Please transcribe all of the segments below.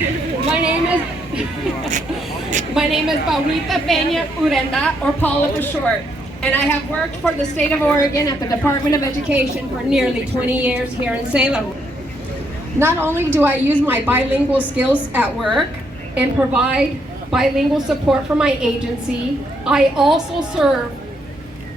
My name is my name is Paulita Peña Urenda, or Paula for short, and I have worked for the state of Oregon at the Department of Education for nearly 20 years here in Salem. Not only do I use my bilingual skills at work and provide bilingual support for my agency, I also serve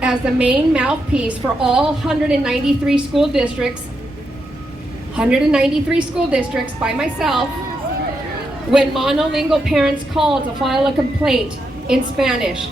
as the main mouthpiece for all 193 school districts by myself when monolingual parents call to file a complaint in Spanish,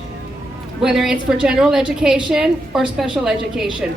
whether it's for general education or special education.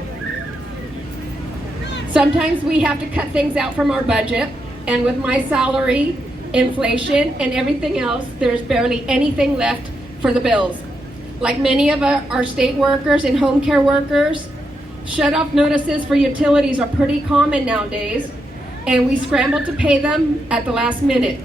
Sometimes we have to cut things out from our budget, and with my salary, inflation, and everything else, there's barely anything left for the bills. Like many of our state workers and home care workers, shut-off notices for utilities are pretty common nowadays, and we scramble to pay them at the last minute.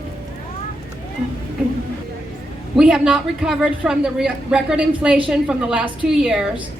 We have not recovered from the record inflation from the last 2 years,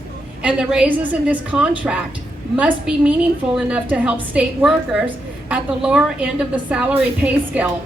and the raises in this contract must be meaningful enough to help state workers at the lower end of the salary pay scale.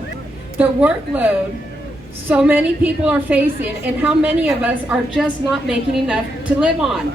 The workload so many people are facing, and how many of us are just not making enough to live on.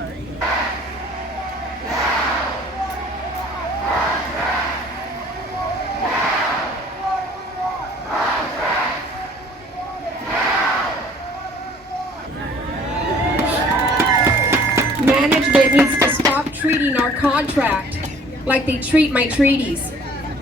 Management needs to stop treating our contract like they treat my treaties.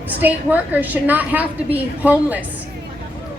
State workers should not have to be homeless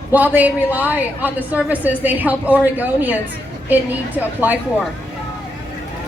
while they rely on the services they help Oregonians in need to apply for.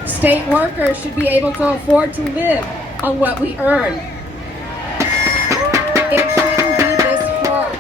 State workers should be able to afford to live on what we earn. It shouldn't be this hard.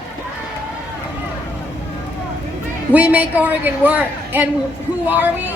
We make Oregon work, and who are we?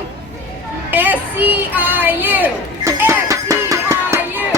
SCIU! SCIU!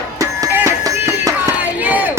SCIU!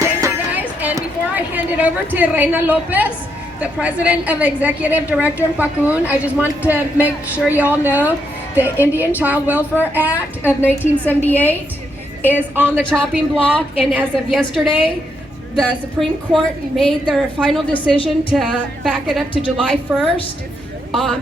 Thank you guys, and before I hand it over to Reina Lopez, the President of Executive Director in Pacun, I just want to make sure you all know the Indian Child Welfare Act of 1978 is on the chopping block, and as of yesterday, the Supreme Court made their final decision to back it up to July 1st.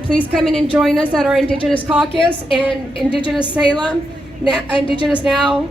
Please come in and join us at our Indigenous caucus and Indigenous Salem, Indigenous Now,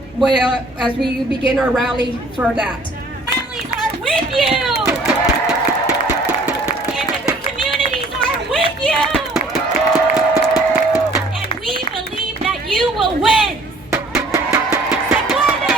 as we begin our rally for that. Families are with you! Immigrant communities are with you! And we believe that you will win! Se puede!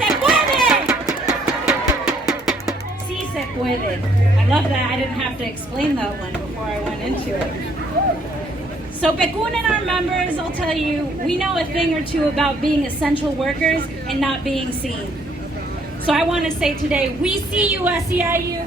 Se puede! Sí se puede. I love that I didn't have to explain that one before I went into it. So Pecun and our members, I'll tell you, we know a thing or two about being essential workers and not being seen. So I want to say today, we see you, SEIU.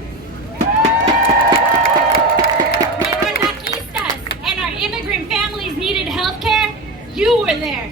When our Naquistas and our immigrant families needed health care, you were there.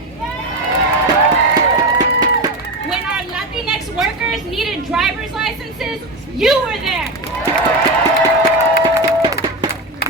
When our Latinx workers needed driver's licenses, you were there.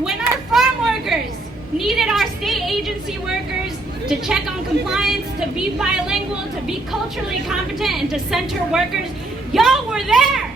When our farm workers needed our state agency workers to check on compliance, to be bilingual, to be culturally competent, and to center workers, y'all were there!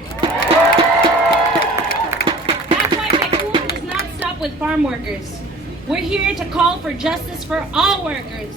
That's why Pecun does not stop with farm workers. We're here to call for justice for all workers.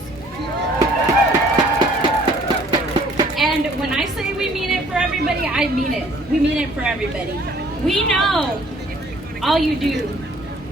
And when I say we mean it for everybody, I mean it. We mean it for everybody. We know all you do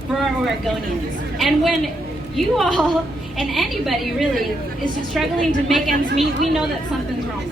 for our Oregonians. And when you all, and anybody really, is struggling to make ends meet, we know that something's wrong.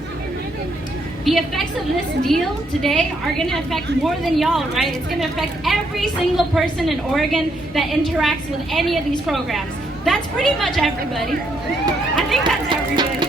The effects of this deal today are going to affect more than y'all, right? It's going to affect every single person in Oregon that interacts with any of these programs. That's pretty much everybody. I think that's everybody.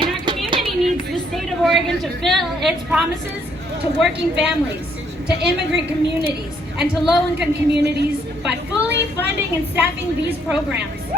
And our community needs the state of Oregon to fill its promises to working families, to immigrant communities, and to low-income communities by fully funding and staffing these programs. We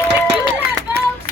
can do that, folks.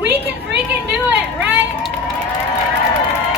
We can freaking do it, right?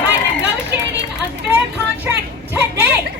By negotiating a fair contract today.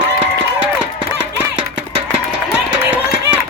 Not tomorrow, today. When do we want it?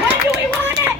When do we want it?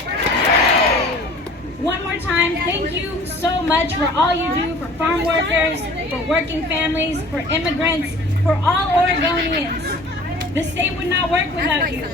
One more time, thank you so much for all you do for farm workers, for working families, for immigrants, for all Oregonians. The state would not work without you.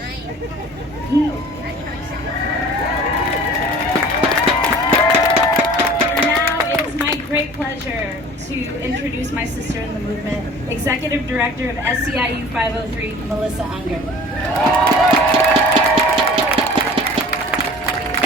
Now it is my great pleasure to introduce my sister in the movement, Executive Director of SEIU 503, Melissa Unger.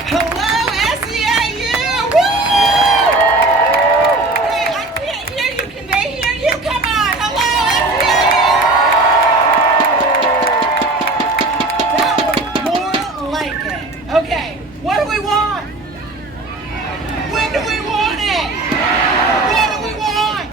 Hello, SEIU! Woo! Hey, I can't hear you. Can they hear you? Come on. Hello, SEIU! That was more like it. Okay, what do we want? When do we want it? What do we want?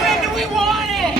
When do we want it?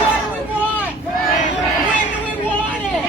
What do we want? When do we want it?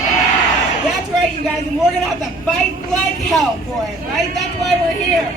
That's right, you guys, and we're gonna have to fight like hell for it, right? That's why we're here.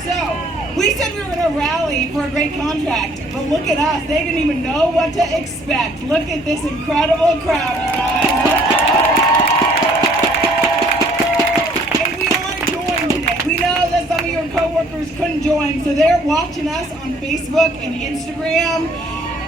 So, we said we were gonna rally for a great contract, but look at us, they didn't even know what to expect. Look at this incredible crowd, you guys. And we are joined today. We know that some of your coworkers couldn't join, so they're watching us on Facebook and Instagram.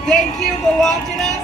Thank you for watching us.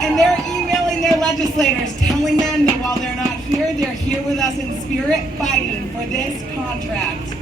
And they're emailing their legislators, telling them that while they're not here, they're here with us in spirit, fighting for this contract.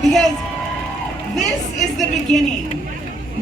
Because this is the beginning,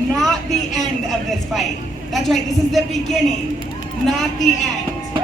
not the end of this fight. That's right, this is the beginning, not the end.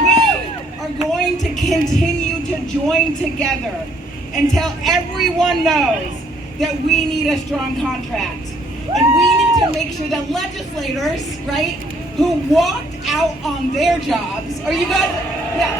We are going to continue to join together until everyone knows that we need a strong contract. And we need to make sure that legislators, right, who walked out on their jobs, are you guys, yeah.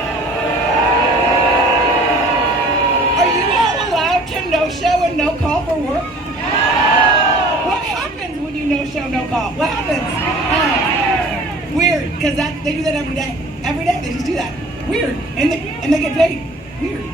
Are you all allowed to no-show and no-call for work? No! What happens when you no-show, no-call? What happens? Weird, because they do that every day. Every day they just do that. Weird, and they get paid. Weird.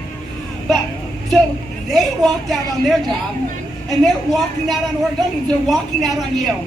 But, so they walked out on their job, and they're walking out on Oregonians. They're walking out on you.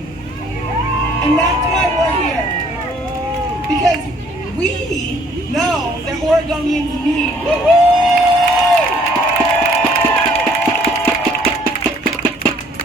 And that's why we're here. Because we know that Oregonians need.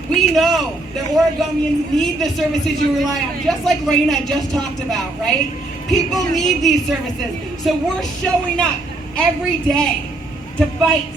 We know that Oregonians need the services you rely on, just like Raina just talked about, right? People need these services. So we're showing up every day to fight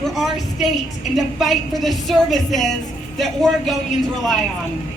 for our state and to fight for the services that Oregonians rely on.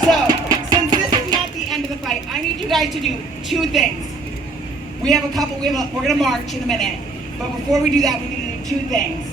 So, since this is not the end of the fight, I need you guys to do two things. We're gonna march in a minute, but before we do that, we need to do two things.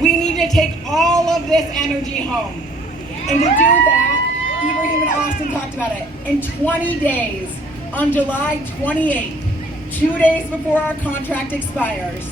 We need to take all of this energy home. And to do that, Ibrahim and Austin talked about it. In 20 days, on July 28th, 2 days before our contract expires,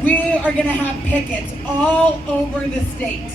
we are gonna have pickets all over the state,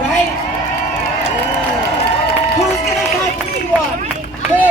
right? Who's gonna help lead one? Who?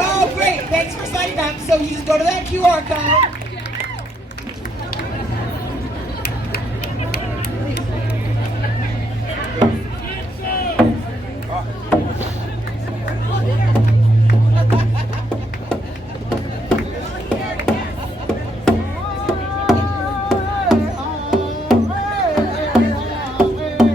Oh, great, thanks for signing up. So you just go to that QR code,